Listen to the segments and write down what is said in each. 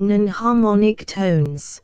Non-harmonic tones.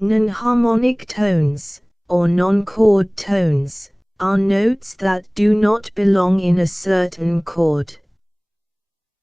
Non-harmonic tones, or non-chord tones, are notes that do not belong in a certain chord.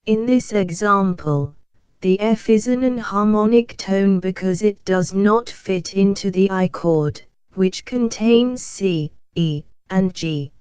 In this example, the F is an non-harmonic tone because it does not fit into the I chord, which contains C, E, and G.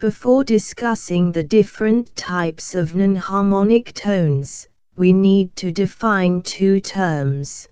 Before discussing the different types of non-harmonic tones, we need to define two terms.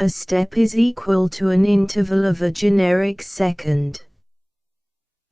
A step is equal to an interval of a generic second.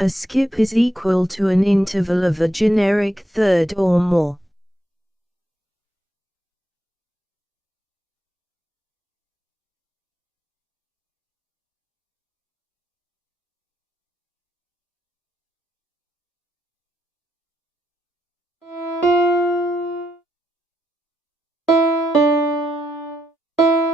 A skip is equal to an interval of a generic third or more.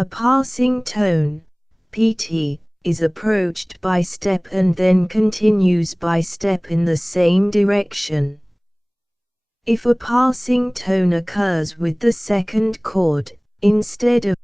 A passing tone, PT, is approached by step and then continues by step in the same direction. If a passing tone occurs with the second chord, instead of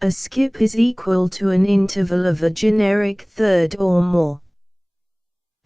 a skip is equal to an interval of a generic third or more.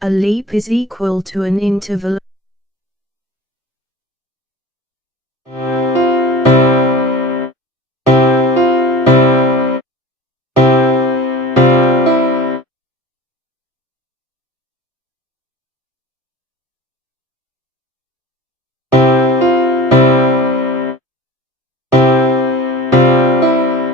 A leap is equal to an interval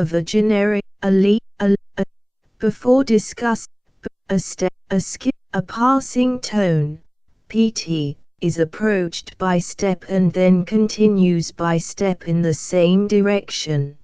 of a generic, before discuss, a step, a skip, a passing tone, PT, is approached by step and then continues by step in the same direction.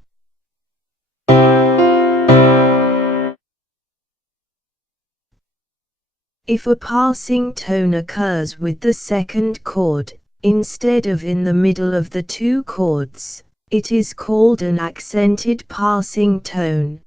If a passing tone occurs with the second chord, instead of in the middle of the two chords, it is called an accented passing tone.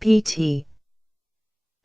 PT.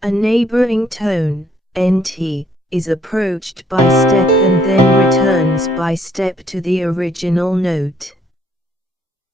A neighboring tone, NT, is approached by step and then returns by step to the original note.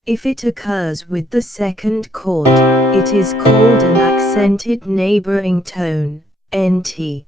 If it occurs with the second chord, it is called an accented neighboring tone, NT.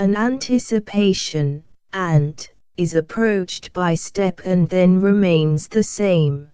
An anticipation, ANT, is approached by step and then remains the same.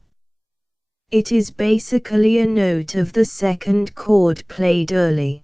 It is basically a note of the second chord played early.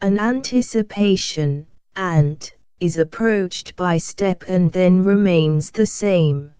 An anticipation, ANT, is approached by step and then remains the same.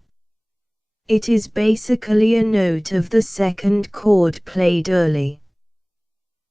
It is basically a note of the second chord played early.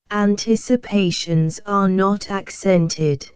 Anticipations are not accented.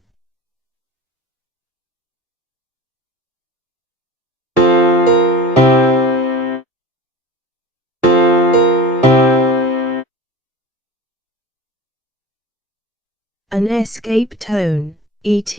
An escape tone, ET,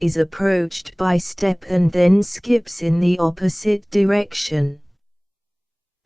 is approached by step and then skips in the opposite direction.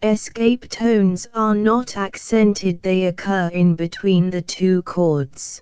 Escape tones are not accented, they occur in between the two chords.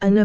An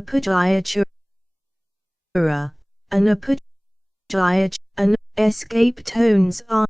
escape tones are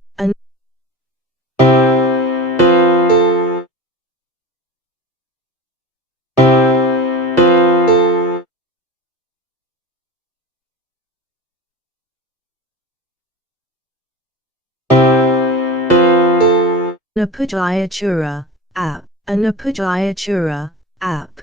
appoggiatura, app. An appoggiatura, app.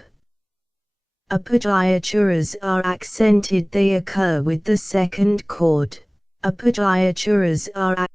Appoggiaturas are accented, they occur with the second chord. Appoggiaturas are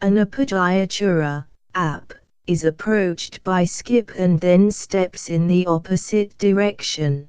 an appoggiatura, app, is approached by skip and then steps in the opposite direction.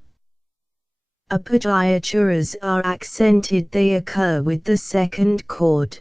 Appoggiaturas are accented, they occur with the second chord.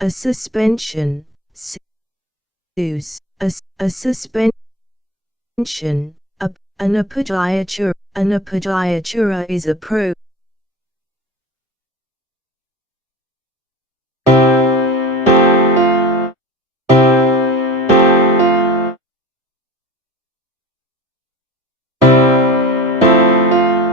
A suspension, a suspension, an appoggiatura is approached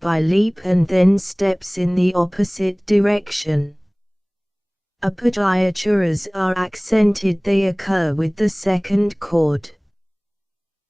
by leap and then steps in the opposite direction. Appoggiaturas are accented, they occur with the second chord.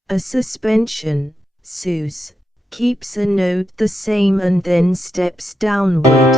A suspension, sus, keeps a note the same and then steps downward.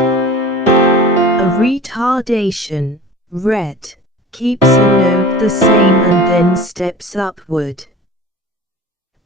A retardation, ret, keeps a note the same and then steps upward.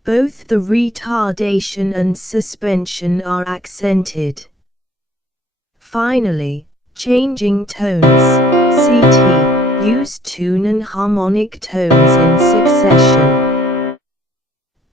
Both the retardation and suspension are accented. Finally, changing tones, CT, use two non-harmonic tones in succession.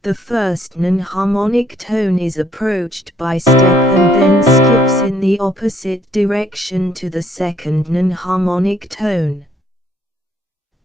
The first non-harmonic tone is approached by step and then skips in the opposite direction to the second non-harmonic tone.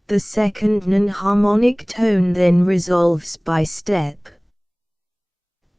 The second non-harmonic tone then resolves by step.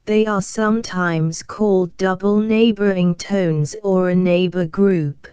They are sometimes called double neighboring tones or a neighbor group.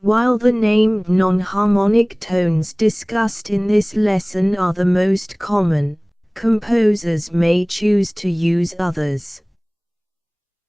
While the named non-harmonic tones discussed in this lesson are the most common, composers may choose to use others.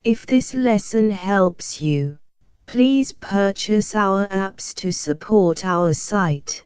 If this lesson helps you, please purchase our apps to support our site.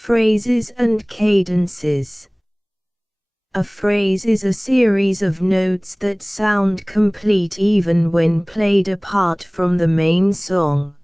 Phrases and cadences. A phrase is a series of notes that sound complete even when played apart from the main song.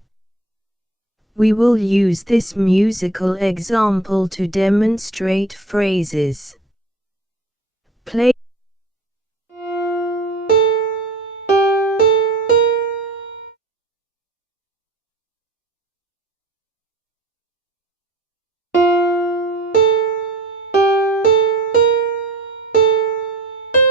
We will use this musical example to demonstrate phrases. Play.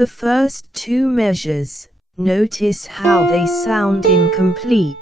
The first two measures, notice how they sound incomplete.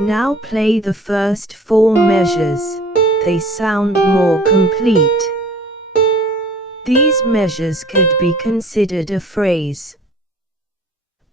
Now play the first four measures, they sound more complete. These measures could be considered a phrase.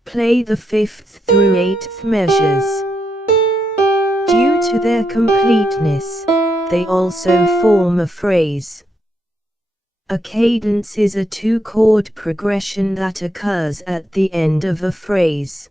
Play the fifth through eighth measures. Due to their completeness, they also form a phrase. A cadence is a two-chord progression that occurs at the end of a phrase.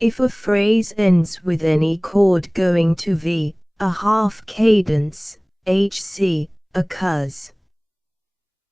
If a phrase ends with any chord going to V, a half cadence, HC, occurs.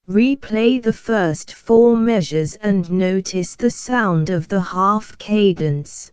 Replay the first four measures and notice the sound of the half cadence.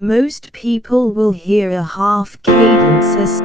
Most people will hear a half cadence as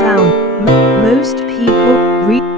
sound. Most people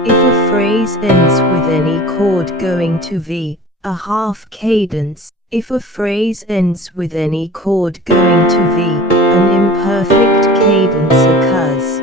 if a phrase ends with any chord going to V, A half cadence. If a phrase ends with any chord going to V, an imperfect cadence occurs.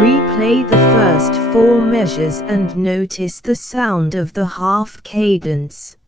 Replay the first 4 measures and notice the sound of the half cadence.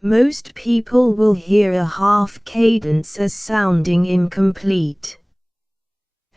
Most people will hear a half cadence as sounding incomplete.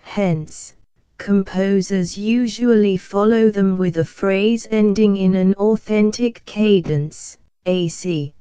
Hence, composers usually follow them with a phrase ending in an authentic cadence, AC.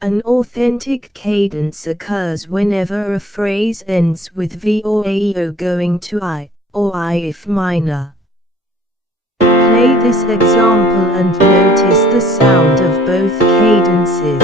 An authentic cadence occurs whenever a phrase ends with V or AO going to I, or I if minor. Play this example and notice the sound of both cadences.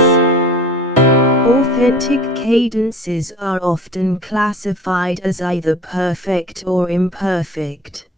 Authentic cadences are often classified as either perfect or imperfect.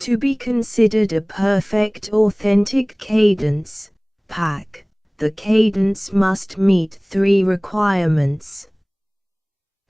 To be considered a perfect authentic cadence, PAC, the cadence must meet 3 requirements.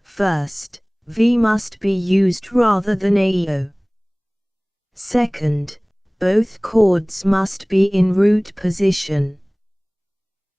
First, V must be used rather than AO. Second, both chords must be in root position.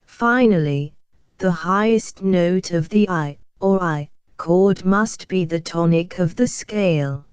Finally, the highest note of the I, or I, chord must be the tonic of the scale.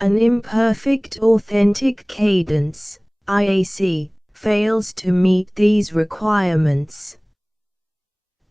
An imperfect authentic cadence, IAC, fails to meet these requirements.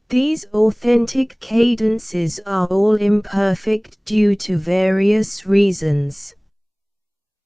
These authentic cadences are all imperfect due to various reasons.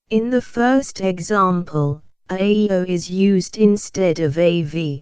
In the first example, AO is used instead of AV.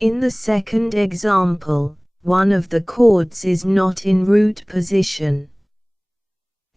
In the second example, one of the chords is not in root position.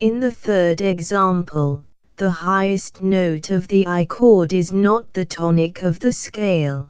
In the third example, the highest note of the I chord is not the tonic of the scale.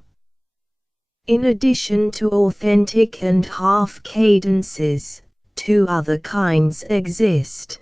In addition to authentic and half cadences, 2 other kinds exist.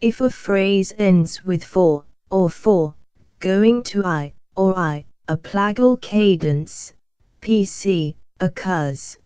If a phrase ends with 4, or 4, going to I, or I, a plagal cadence, PC, occurs.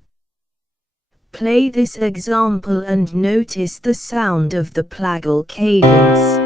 Play this example and notice the sound of the plagal cadence.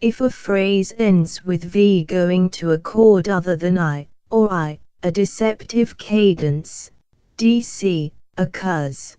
If a phrase ends with V going to a chord other than I, or I, a deceptive cadence, DC, occurs.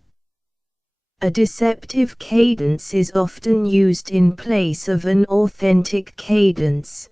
A deceptive cadence is often used in place of an authentic cadence.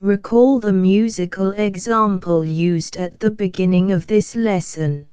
Recall the musical example used at the beginning of this lesson.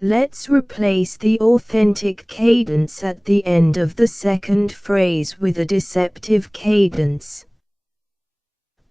Let's replace the authentic cadence at the end of the second phrase with a deceptive cadence.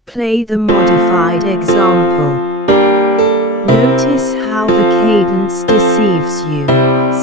Play the modified example. Notice how the cadence deceives you,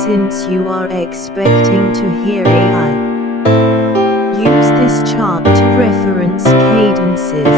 since you are expecting to hear AI. Use this chart to reference cadences.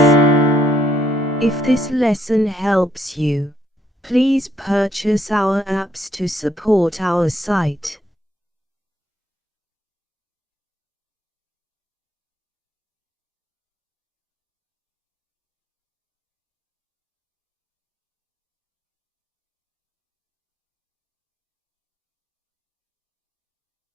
If this lesson helps you, please purchase our apps to support our site.